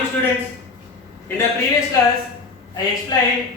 morning students. In the previous class, I explained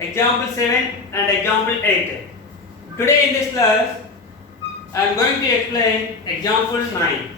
example 7 and example 8. Today in this class, I am going to explain example 9.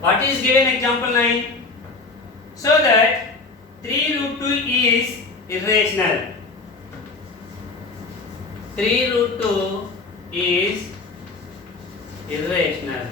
What is given example 9? So that 3 root 2 is irrational. 3 root 2 is irrational.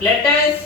Let us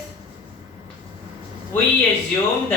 we assume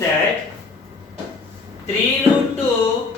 that 3 root 2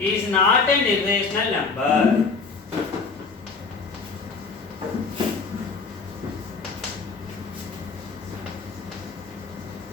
is not an irrational number.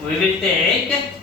We will take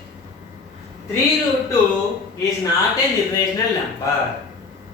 3 root 2 is not an irrational number.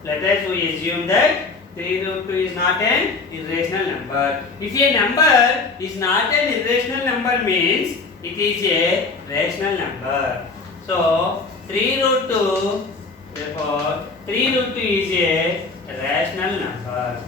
Let us we assume that 3 root 2 is not an irrational number. If a number is not an irrational number means it is a rational number. So 3 root 2, therefore 3 root 2 is a rational number.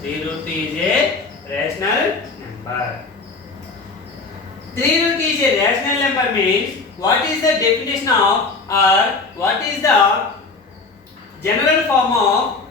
3 root 2 is a rational number. 3 root 2 is a rational number means what is the definition of or what is the general form of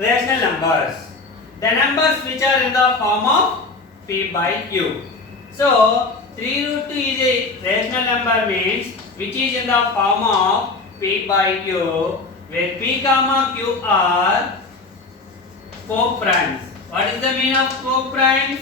rational numbers? The numbers which are in the form of p by q. So 3 root 2 is a rational number means which is in the form of p by q, where p comma q are coprimes. What is the meaning of coprimes?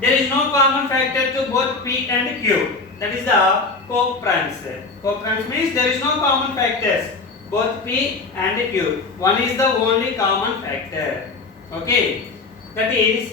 There is no common factor to both p and q. That is the coprimes. Coprimes means there is no common factors. Both p and q. One is the only common factor. Okay. That is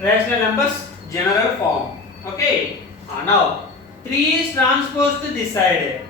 rational numbers general form. Okay. Now 3 is transposed to this side.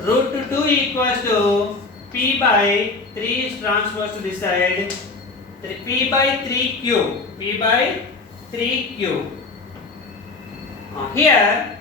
Root 2 equals to p by 3 is transposed to this side. P by 3q. P by 3q. Here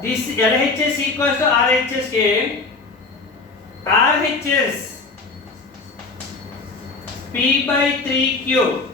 this LHS equals to RHS came. RHS P by 3q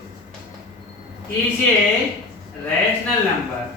is a rational number.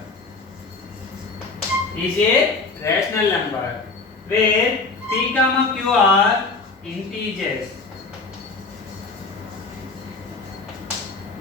Is a rational number where p comma q are integers.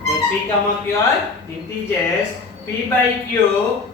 Where p comma q are integers, p by q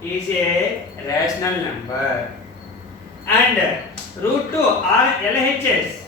is a rational number. And root 2 are LHS.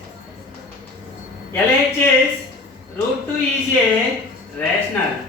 LHS root 2 is a rational.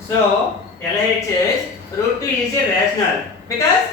So LHS root 2 is a rational because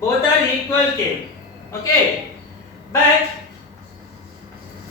both are equal k. Okay. But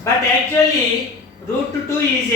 actually root 2 is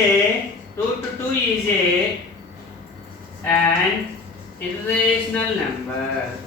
an irrational number.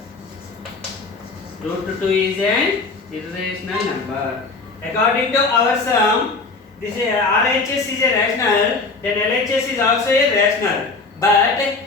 Root 2 is an irrational number. According to our sum, this RHS is a rational, then LHS is also a rational. But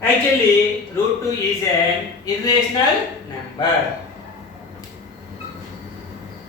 actually root 2 is an irrational number.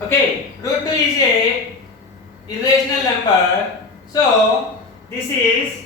Okay, root 2 is a irrational number. So this is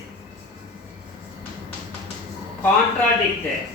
contradicted.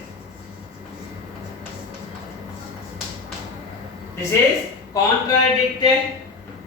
This is contradicted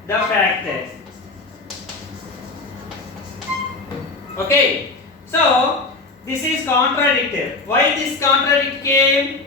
the fact. Okay, so this is contradicted. Why this contradict came?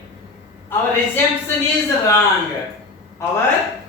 Our assumption is wrong. Our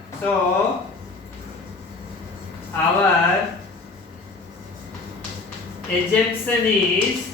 assumption is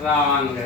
wrong.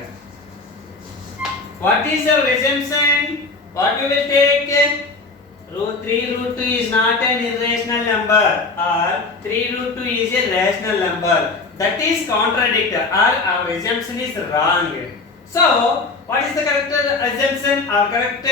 What is our assumption? What we will take? Root 3 root 2 is not an irrational number, or 3 root 2 is a rational number. That is contradictory, or our assumption is wrong. So, what is the correct assumption or correct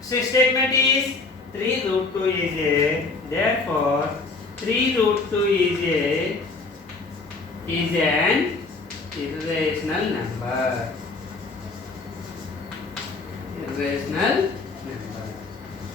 statement is 3 root 2 is a, therefore 3 root 2 is an irrational number. Irrational number.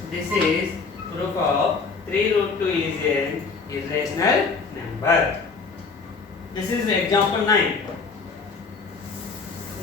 This is proof of 3 root 2 is an irrational number. This is example 9.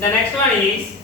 The next one is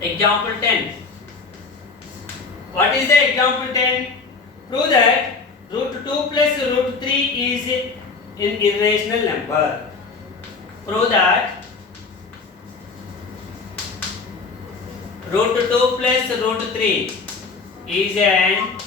example 10. What is the example 10? Prove that root 2 plus root 3 is an irrational number. Prove that root 2 plus root 3 is an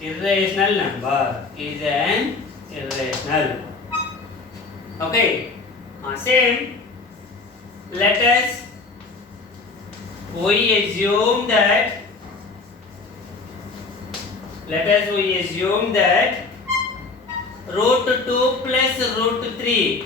irrational number. Is an irrational. Okay. Same. Let us we assume that root 2 plus root 3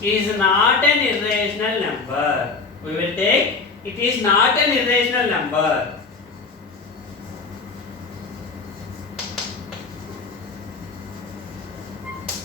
is not an irrational number. We will take it is not an irrational number.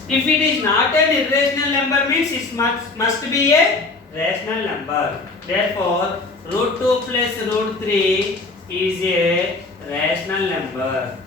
If it is not an irrational number means it must be a rational number. Therefore, root 2 plus root 3 is a rational number.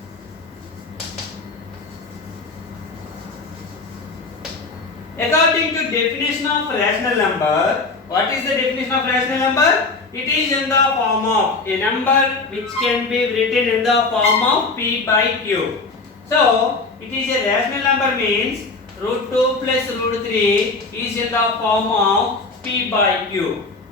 According to definition of rational number, what is the definition of rational number? It is in the form of a number which can be written in the form of p by q. So, it is a rational number means root 2 plus root 3 is in the form of p by q,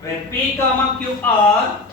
where p comma q are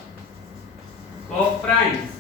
co-primes.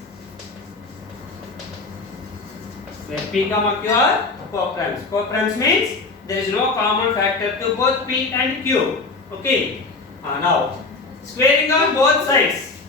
Where p comma q are co-primes. Co-primes means there is no common factor to both p and q. Okay. Now, squaring on both sides.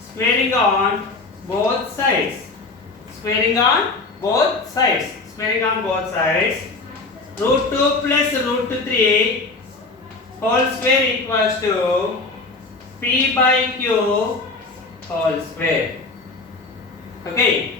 Squaring on both sides. Squaring on both sides. Squaring on both sides. Root 2 plus root 3 whole square equals to p by q whole square. Okay.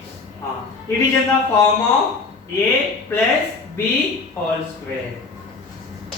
It is in the form of a plus b whole square.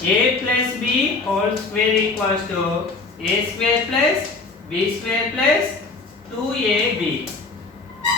A plus b whole square equals to a square plus b square plus 2ab.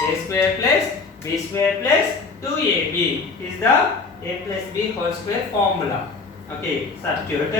A square plus b square plus 2ab is the a plus b whole square formula. Okay, substitute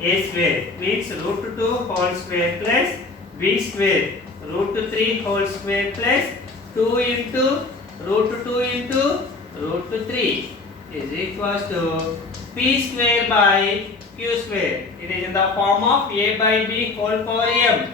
a square means root 2 whole square plus b square root 3 whole square plus 2 into root 2 into root 3 is equals to p square by q square. It is in the form of a by b whole power m.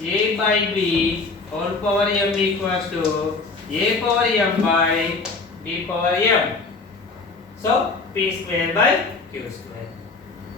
A by b whole power m equals to a power m by b power m. So, p square by q square.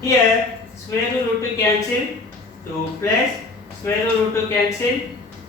Here, square root to cancel 2 plus square root to cancel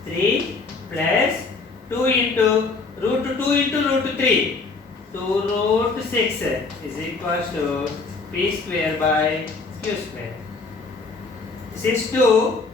3 plus 2 into root 2 into root 3. 2 root 6 is equals to p square by q square. This is 2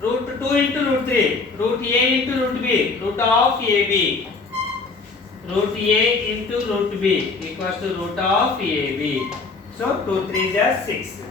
root 2 into root 3. Root a into root b. Root of ab. Root a into root b equals to root of ab. So 2 3 is 6.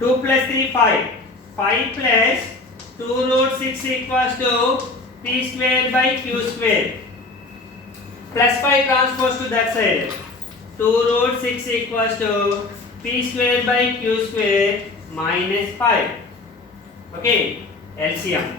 2 plus 3 5. 5 plus 2 root 6 equals to p square by q square. Plus 5 transpose to that side. 2 root 6 equals to p square by q square minus 5. Okay, LCM.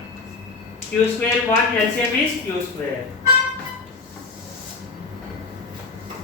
Q square 1, LCM is q square.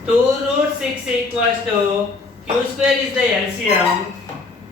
2 root 6 equals to q square is the LCM.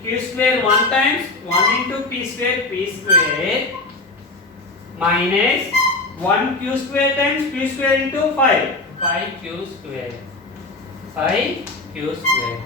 Q square 1 times 1 into p square minus 1 q square times q square into 5 q square. 5 q square.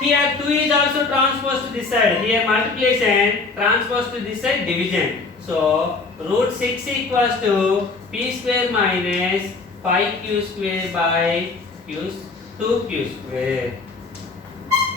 Here 2 is also transposed to this side. Here multiplication, transpose to this side, division. So root 6 equals to p square minus 5q square by q 2q square.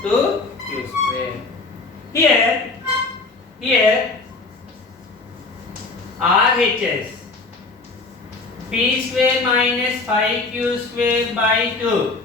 2q square. Here RHS p square minus 5q square by 2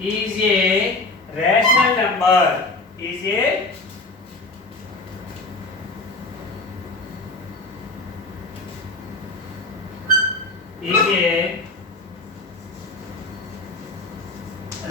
is a rational number. Is a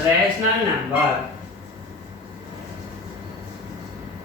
rational number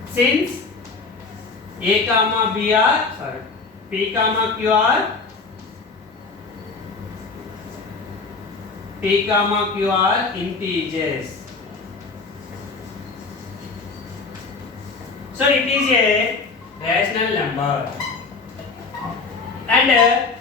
since a comma b are p comma q are integers. So it is a rational number. And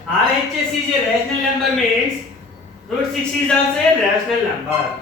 RHS is a rational number means root 6 is also a rational number.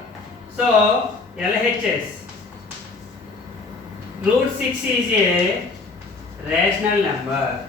So LHS root 6 is a rational number.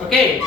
Okay.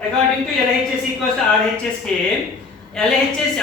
According to LHS equals to RHS came. RHS is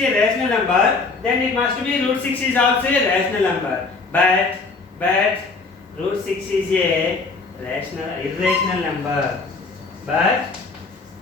a rational number. Then it must be root 6 is also a rational number. But root 6 is a irrational number. But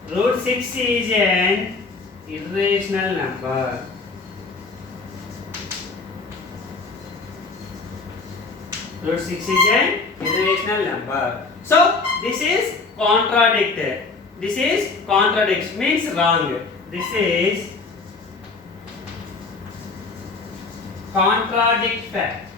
root 6 is an irrational number. Root 6 is an irrational number. So this is contradicted. This is contradicts means wrong. This is contradict fact.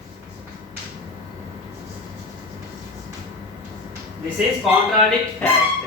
This is contradict fact.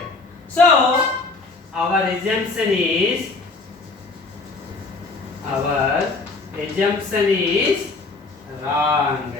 So our assumption is wrong.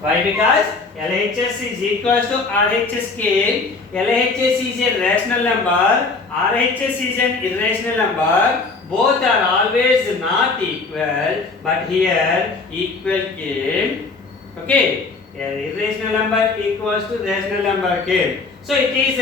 Why? Because LHS is equals to RHS came. LHS is a rational number. RHS is an irrational number. Both are always not equal, but here equal came. Okay, irrational number equals to rational number came. So it is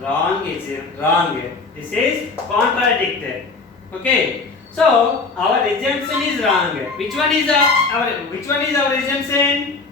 wrong. Is wrong. This is contradicted. Okay. So our assumption is wrong. Which one is our assumption?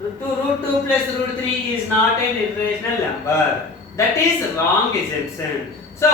Root 2 plus root 3 is not an irrational number. That is wrong assumption. So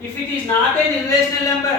if it is not an irrational number,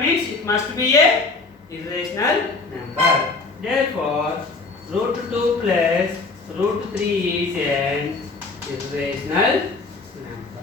means it must be a irrational number. Therefore, root 2 plus root 3 is an irrational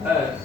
number.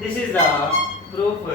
This is the proof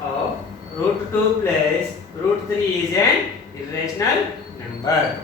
of root 2 plus root 3 is an irrational number.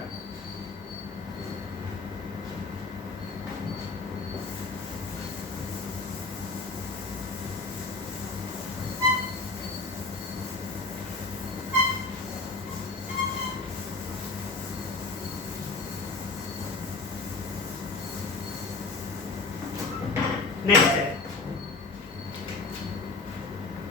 Next,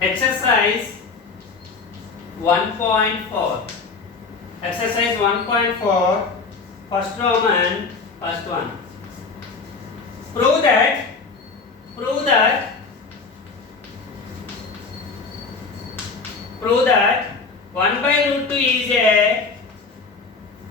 exercise 1.4. Exercise 1.4, first Roman, first one. Prove that 1 by root 2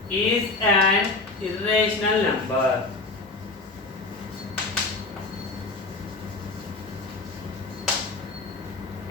is an irrational number.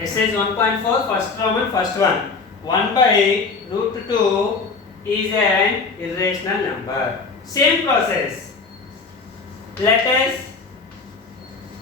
Exercise 1.4, first Roman, first one. 1 by root 2 is an irrational number. Same process.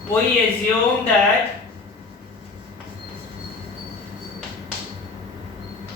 We assume that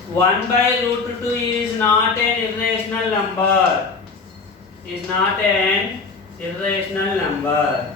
1 by root 2 is not an irrational number. Is not an irrational number.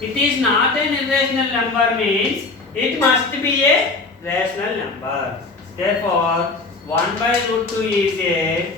It is not an irrational number means it must be a rational number. Therefore, 1 by root 2 is a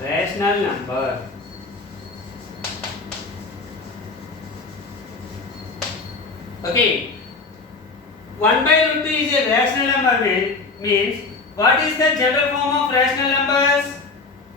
rational number. Okay. 1 by root 2 is a rational number means what is the general form of rational numbers?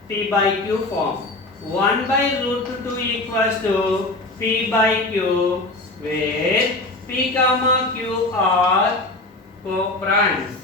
P by Q form. 1 by root 2 equals to P by Q, where P comma Q are co-primes.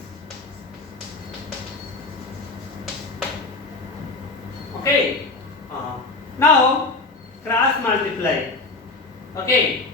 Okay. Now cross multiply. Okay.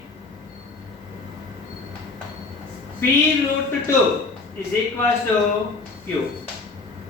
P root 2 is equals to Q.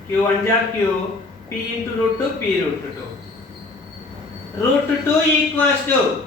Q 1 jar Q. P into root 2, P root 2. Root 2 equals to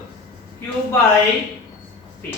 Q by P.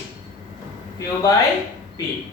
Q by P.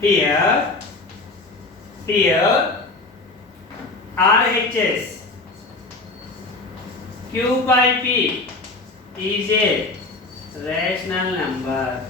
Here RHS Q by P is a rational number.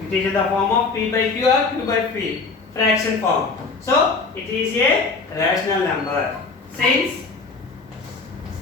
It is in the form of P by Q or Q by P, fraction form. So it is a rational number since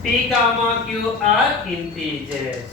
P comma Q are integers.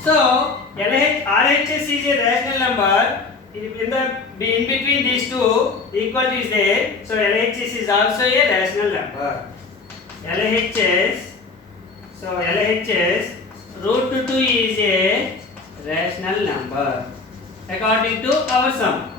So RHS is a rational number. In between these two, equal is there. So LHS is also a rational number. LHS root 2 is a rational number according to our sum.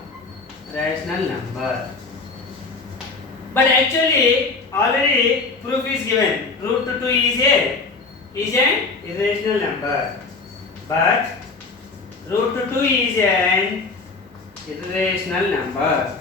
Rational number. But actually already proof is given. Root 2 is an irrational number. But root 2 is an irrational number.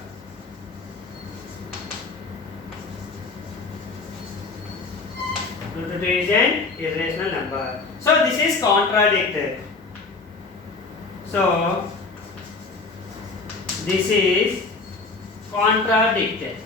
Root 2 is an irrational number. So this is contradicted. So this is contradicted.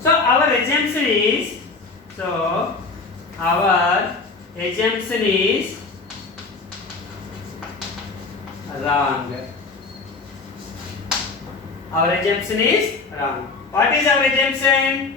So our assumption is wrong. Our assumption is wrong. What is our assumption?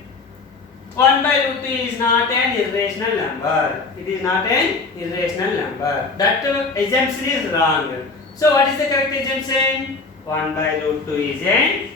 1 by root 2 is not an irrational number. It is not an irrational number. That assumption is wrong. So what is the correct assumption? 1 by root 2 is n.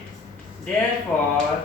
Therefore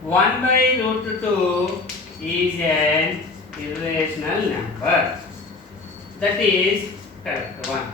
1 by root 2 is an irrational number. That is correct one.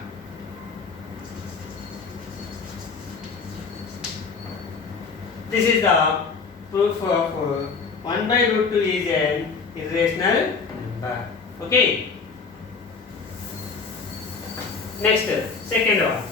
This is the proof of 1 by root 2 is an irrational number. Okay. Next, second one.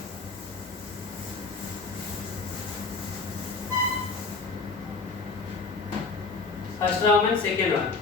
First one, second one.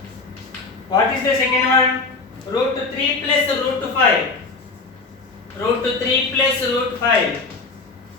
What is the second one? Root 3 plus root 5. Root 3 plus root 5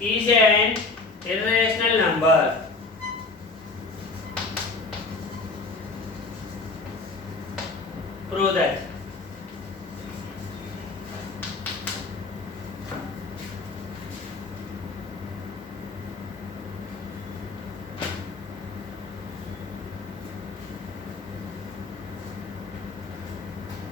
is an irrational number. Prove that.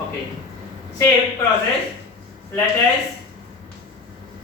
Okay. Same process.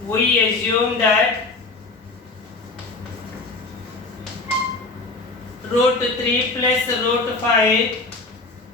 We assume that root 3 plus root 5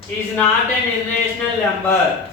is not an irrational number.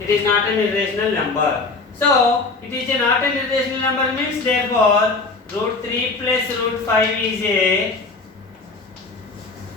It is not an irrational number. So, it is not an irrational number means therefore root 3 plus root 5 is a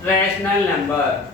rational number.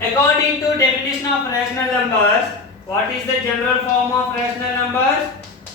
According to definition of rational numbers, what is the general form of rational numbers?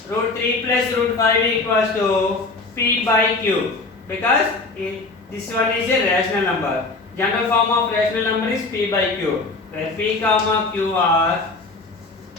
Root 3 plus root 5 equals to P by Q. Because this one is a rational number. General form of rational number is P by Q, where P comma Q are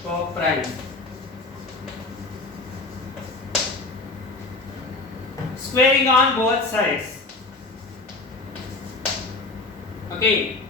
co-primes. Squaring on both sides. Okay.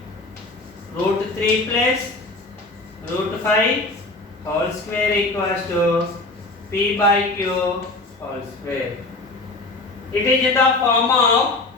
root 3 plus root 5 whole square equals to p by q whole square. It is in the form of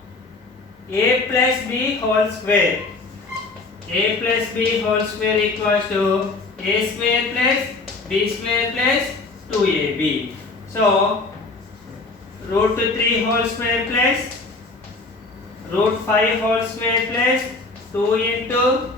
a plus b whole square. A plus b whole square equals to a square plus b square plus 2ab. So root 3 whole square plus root 5 whole square plus 2 into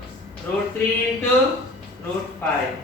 root 3 into root 5.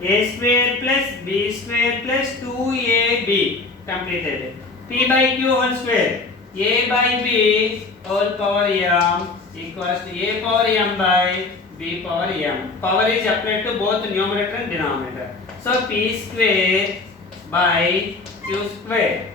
A square plus b square plus 2ab completed. P by q whole square. A by b whole power m equals to a power m by b power m. Power is applied to both numerator and denominator. So p square by q square.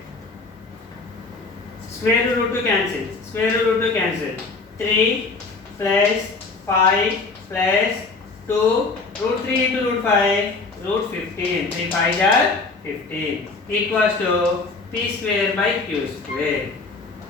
Square root to cancel. Square root to cancel. 3 plus 5 plus 2 root 3 into root 5 root 15. 3 5 are 15 equals to p square by q square.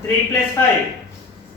3 plus 5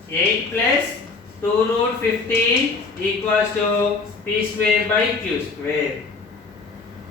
8 plus 2 root 15 equals to p square by q square.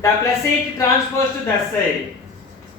The plus 8 transposed to that side.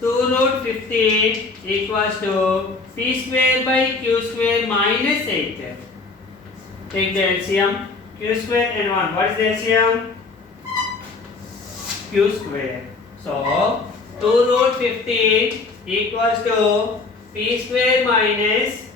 2 root 15 equals to p square by q square minus 8. Take the LCM. Q square and 1. What is the LCM? Q square. So 2 root 15 equals to p square minus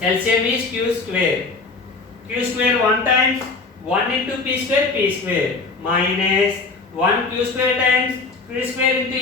LCM is q square. Q square 1 times 1 into p square minus 1 q square times q square into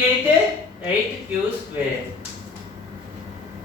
8 q square.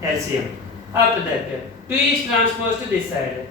LCM. After that 2 is transposed to this side.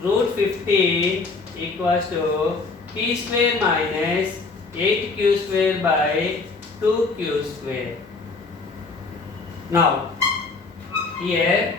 Root 15 equals to p square minus 8q square by 2q square. Now here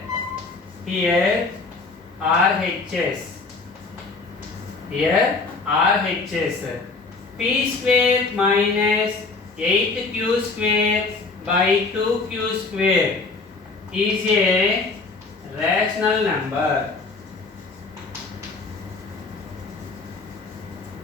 RHS. Here RHS. P square minus 8q square by 2q square is a rational number.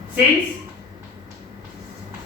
Since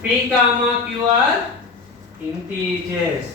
p comma q are integers.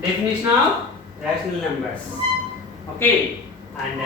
Definition of rational numbers. Okay, and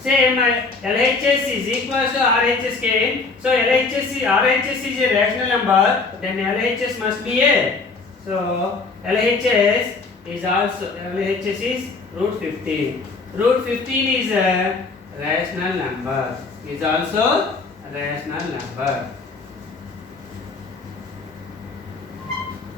same LHS is equals to RHS came. So RHS is a rational number. Then LHS must be a. So LHS is root 15. Root 15 is a rational number. Is also a rational number.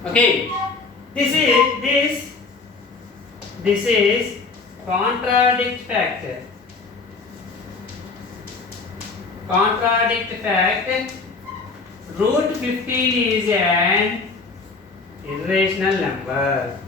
Okay, this is contradict fact. Contradict fact. Root 15 is an irrational number.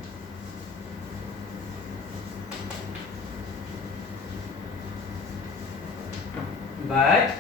But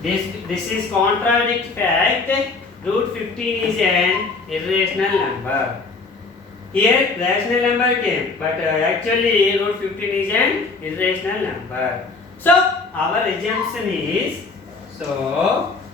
this is contradict fact. Root 15 is an irrational number. Here rational number came, but actually root 15 is an irrational number. So our assumption is wrong.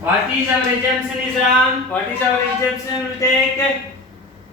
What is our assumption is wrong? What is our assumption will take?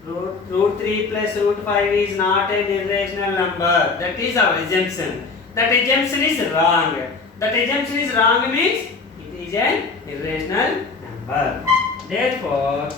Root 3 plus root 5 is not an irrational number. That is our assumption. That assumption is wrong. That assumption is wrong means it is an irrational number. Therefore,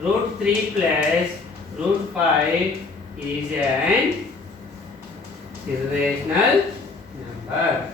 root 3 plus root 5 is an irrational number.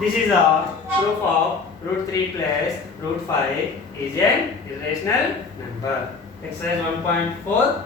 This is a proof of root 3 plus root 5 is an irrational number. Exercise 1.4,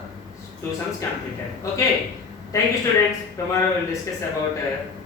2 sums completed. Okay. Thank you, students. Tomorrow we will discuss about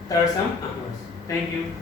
third sum onwards. Thank you.